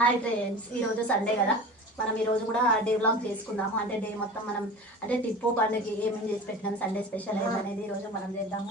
Hi friends, ఈరోజు Sunday కదా. మనం ఈరోజు కూడా డే వ్లాగ్ చేసుకుందాము. అంటే డే మొత్తం మనం అంటే టిప్పు పండుగకి ఏమేమి చేసి పెట్టినాం, సండే స్పెషల్ అనేది ఈరోజు మనం చేద్దాము.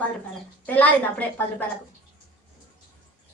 10 రూపాయలు తెల్లారింది అప్పుడే 10 రూపాయలకు.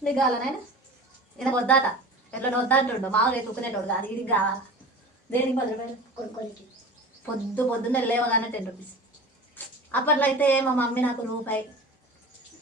నీకు కావాలనైనా ఇలా వద్దాట, ఎట్లా వద్దంటుండు. మామూలుగా తుక్కునేటోడు కాదు, ఇది కావాలా. దేనికి 10 రూపాయలు? పొద్దున్నే లేవగానే 10 రూపీస్. అప్పట్లో అయితే మా మమ్మీ నాకు రూపాయి,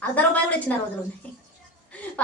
₹1 కూడా ఇచ్చిన రోజులు ఉన్నాయి.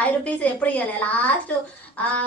5 రూపీస్ ఎప్పుడు ఇవ్వాలి. లాస్ట్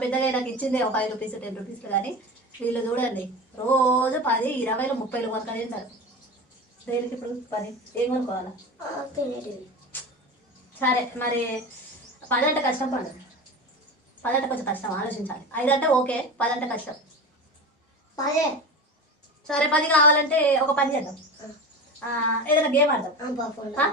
పెద్దగా నాకు ఇచ్చింది ఒక 5 రూపీస్ 10 రూపీస్లు. కానీ వీళ్ళు చూడండి రోజు 10, 20, 30 కొనుక్కొని. దేనికి ఇప్పుడు 10 ఏం కొనుక్కోవాలా? సరే మరి 10 అంటే కష్టం. 10 అంటే కొంచెం కష్టం, ఆలోచించాలి. 5 అంటే ఓకే, 10 అంటే కష్టం. 10 సరే 10 కావాలంటే ఒక పని చేద్దాం, ఏదైనా గేమ్ ఆడదాం.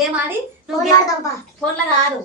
గేమ్ ఆడి ఫోన్లో కాదు,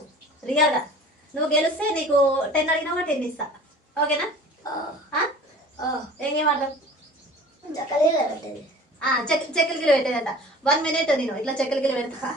రియల్గా. నువ్వు గెలిస్తే నీకు 10 అడిగినా కూడా 10 ఇస్తా, ఓకేనా? ఏం గేమ్ ఆడదాం? చెక్కలు గిలు పెట్టేదంట. 1 minute నేను ఇట్లా చెక్కలు గిలు పెడతా,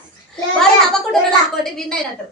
తప్పకుండా అనుకోండి విన్ అయినట్టు.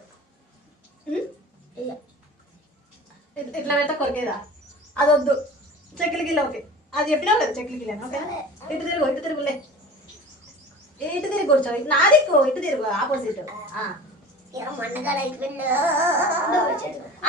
ఇట్లా పెడతా కొరికేదా? అది వద్దు, చెక్కలు గిల్ల ఓకే. అది చెప్పినావు కదా చెక్కలు గిల్లని, ఓకేనా? ఇటు తిరుగులే, ఇటు తిరిగి కూర్చో. నాదిక్కు ఇటు తిరుగు, ఆపోజిట్.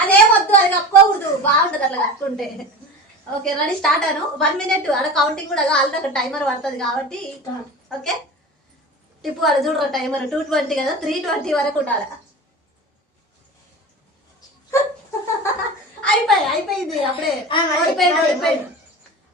అదేం వద్దు, అది కప్పుకోకూడదు, బాగుంటది అట్లా కప్పుకుంటే. ఓకే రెడీ, స్టార్ట్ అను. 1 minute అక్కడ కౌంటింగ్ కూడా ఆల్రెడీ అక్కడ టైమర్ పడుతుంది కాబట్టి ఓకే. టిప్పు వాడు చూడరా టైమర్ 2:20 కదా, 3:20 వరకు ఉండాలి. అయిపోయింది అప్పుడే. ఓడిపోయింది.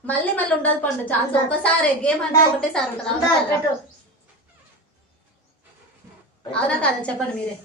మళ్ళీ ఉండదు పండు, ఛాన్స్ ఒక్కసారి. గేమ్ అంటే ఒకటేసారి ఉంటుంది. అవునా కాదా చెప్పండి మీరే.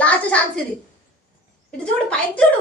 లాస్ట్ ఛాన్స్ ఇది. ఇటు చూడు, పైకి చూడు.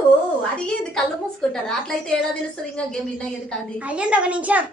అడిగేది కళ్ళు మూసుకుంటాడు. అట్లయితే ఏడా తెలుస్తుంది ఇంకా గేమ్ విన్ అయ్యేది కాదు. అయ్యింది ఒక నిమిషం.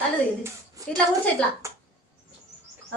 కళ్ళు ఇది ఇట్లా కూర్చో, ఇట్లా.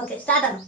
ఓకే స్టార్ట్ అను.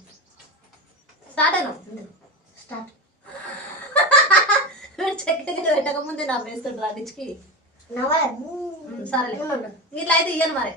చెక్కగా పెట్టక ముందే నా వేస్తుండ్రు అన్నిటికి. సరే ఇట్లా అయితే ఇయ్యను మరి.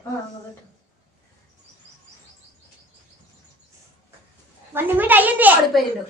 1 minute అయ్యింది. ఓడిపోయిండు.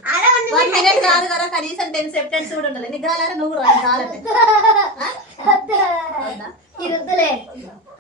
1 minute కాదు కదా, కనీసం 10 seconds కూడా ఉండాలి. నీకు కావాలంటే నువ్వు కావాలంటే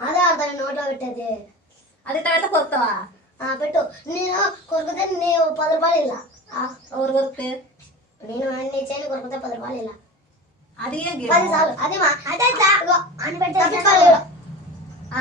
అదే అతను నోట్లో పెట్టేది. అది ఇట్లా పెడితే కొరుకుతావా? పెట్టు. నేను కొరికితే నేను 10 రూపాయలు ఇలా. ఎవరు కొరికితే? నేను అన్ని చేయని కొరికితే 10 రూపాయలు ఇలా. అది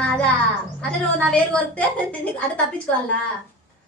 అదా అంటే నువ్వు నా వేరు కొరికితే అంటే తప్పించుకోవాలా?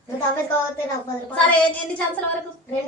నువ్వు తప్పించుకోకపోతే నాకు 10 రూపాయలు. సరే ఎన్ని ఛాన్సుల వరకు? 2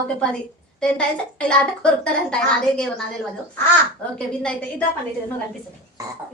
ఓకే 10 10 టైమ్స్ ఇలా అంటే కొరుకుతారంట. అదే గేమ్ నా తెలియదు. ఓకే విన్ అయితే ఇట్లా పని నువ్వు కనిపిస్తలేవు.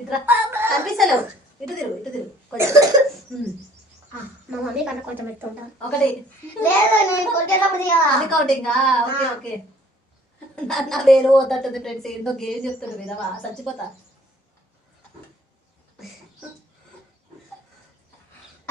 ఇట్లా కనిపిస్తలేవు. ఇటు తిరుగు కొంచెం. మా మమ్మీ కన్నా కొంచెం పెట్టుకుంటా. 1 లేదు, నేను కొరికేటప్పుడు అది కౌంటింగ్. ఓకే నా వేరు వద్దట్టుంది ఫ్రెండ్స్. ఏందో గేమ్ చెప్తుంది విధవా, చచ్చిపోతా.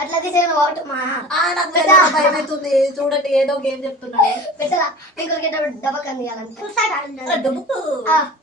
అట్లా తీసేయను ఓటు మా. నాకు భయం అవుతుంది. చూడండి ఏదో గేమ్ చెప్తున్నాడు. పెట్టరా నేను కొరికేటప్పుడు డబ్బకంది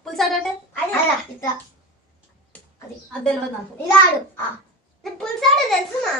పుల్సాడు అంటే ఇట్లా. అది తెలియదు నాకు. ఇలా ఆడు. పుల్సాడు తెలుసునా?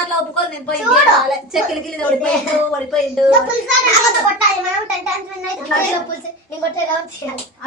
అట్లా ఒప్పుకొని నేను పోయి చెక్కిలికి ఓడిపోయిండు.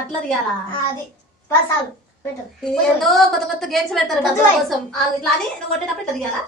అట్లా తీయాలా? అది 10 సార్లు పెట్టు. ఏదో కొత్త గేమ్స్ పెడతారు డబ్బుల కోసం. ఇట్లా అని నువ్వు కొట్టేటప్పుడు ఇట్లా తీయాలా?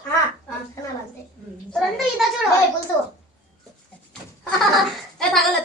2 ఇదా చూడు పులుసు.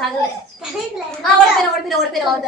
తగలే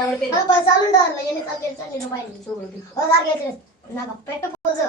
ఓడిపోయిన 10 సార్లు ఉండాలి. ఎన్నిసార్లు గెలిచాను? ₹2 చూడు. ఒకసారి గెలిచాను నాకు పెట్టు పులుసు.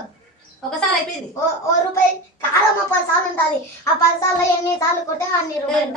ఒకసారి అయిపోయింది. ఓ రూపాయి కాదమ్మా, 10 సార్లు ఉండాలి. ఆ 10 సార్లు ఎన్ని సార్లు కొట్టే అన్ని రూపాయలు.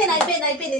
నేను అయిపోయింది.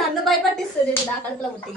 నన్ను భయపట్టిస్తుంది నా కడుపులో పుట్టి.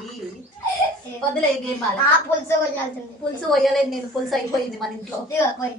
వద్దులే గేమ్. పులుసు పోయలేదు నేను. పులుసు అయిపోయింది మన ఇంట్లో.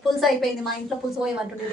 పులుసు అయిపోయింది మా ఇంట్లో. పులుసు పోయమంటుంది.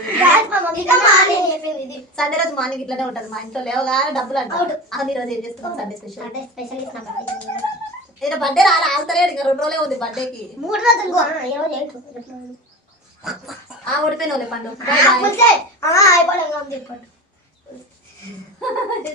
సండే రోజు మార్నింగ్ ఇట్లానే ఉంటది మా ఇంట్లో. లేవగా డబ్బులు అంటారు. ఈ రోజు ఏం చేస్తున్నాం? Sunday special. ఏదో బర్త్డే రాలే, ఆగుతలేడు. ఇంకా 2 రోజులే ఉంది బర్త్డేకి. 3 రోజులు ఓడిపోయిన పండు.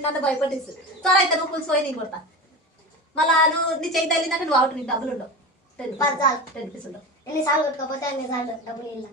నన్ను భయపట్టిస్తుంది. సరే అయితే నువ్వు పులుసు పోయి నీకు కొడతా. మళ్ళా నువ్వు నీ చేయి తగిలిందంటే నువ్వు అవుట్, నీకు డబ్బులు ఉండవు. 10 సార్లు 10 రూపీస్ ఉండవు. ఎన్నిసార్లు కొట్టుకోపోతే అన్నిసార్లు డబ్బులు ఇలా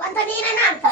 వంట నేనైనా ఆడతా.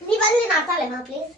నీ బదులు నేను ఆడతాలేనా ప్లీజ్?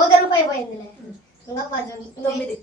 ₹1 పోయిందిలే. ఇంకా 10 9.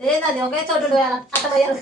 ఏది ఒకే చోటు అట్ట పోయారు.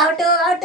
అవుట్ అవుట్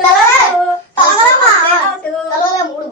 తలవలే 3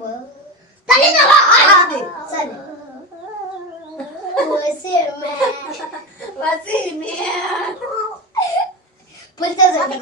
సరే సరే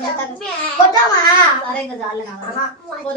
ఇంకా చాలే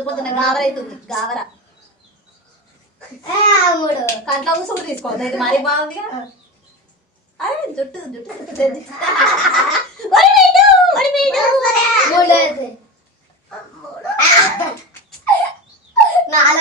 పొద్దున్న గావర అవుతుంది. గావర కంట్లో సూడు తీసుకోవద్దు, ఇది మరీ బాగుంది. జుట్టు జుట్టు జుట్టు 4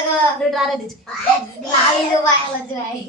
వచ్చినాయి.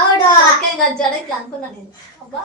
అవును గజ్జాడ ఇట్లా అనుకున్నా నేను. అబ్బా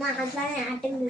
మా అట్లానే యాక్టింగ్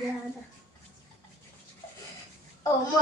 అమ్మ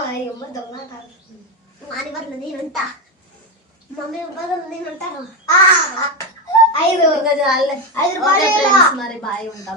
దొంగ మాని బదులు నేను ఉంటా, మమ్మీ బదులు నేను ఉంటాను. 5 ఇంకా చాలే. 5 రూపాయలు ఫ్రెండ్స్ మరి బాయ్ ఉంటాం.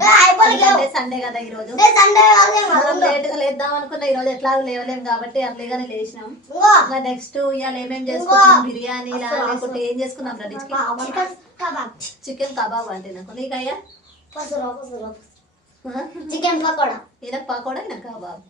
సండే కదా ఈ రోజు. సండే మనం లేట్ గా లేద్దాం అనుకున్నా, ఈ రోజు ఎట్లా లేవలేము కాబట్టి అర్లీగానే లేచినాం. ఇంకా నెక్స్ట్ ఇవాళ ఏమేమి చేసుకున్నాం, బిర్యానీ లేకుంటే ఏం చేసుకున్నాం రా? చికెన్ కబాబ్ అంటే నాకు. నీకయ్యా చికెన్ పకోడా. ఈయన పకోడా, ఈయన కబాబ్.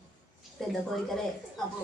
పెద్ద కోరికలే. అబ్బో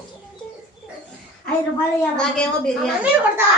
5 రూపాయలు నాకేమో బిర్యానీ. కొడతా.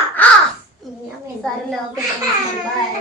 సరేలే, ఓకే బాయ్.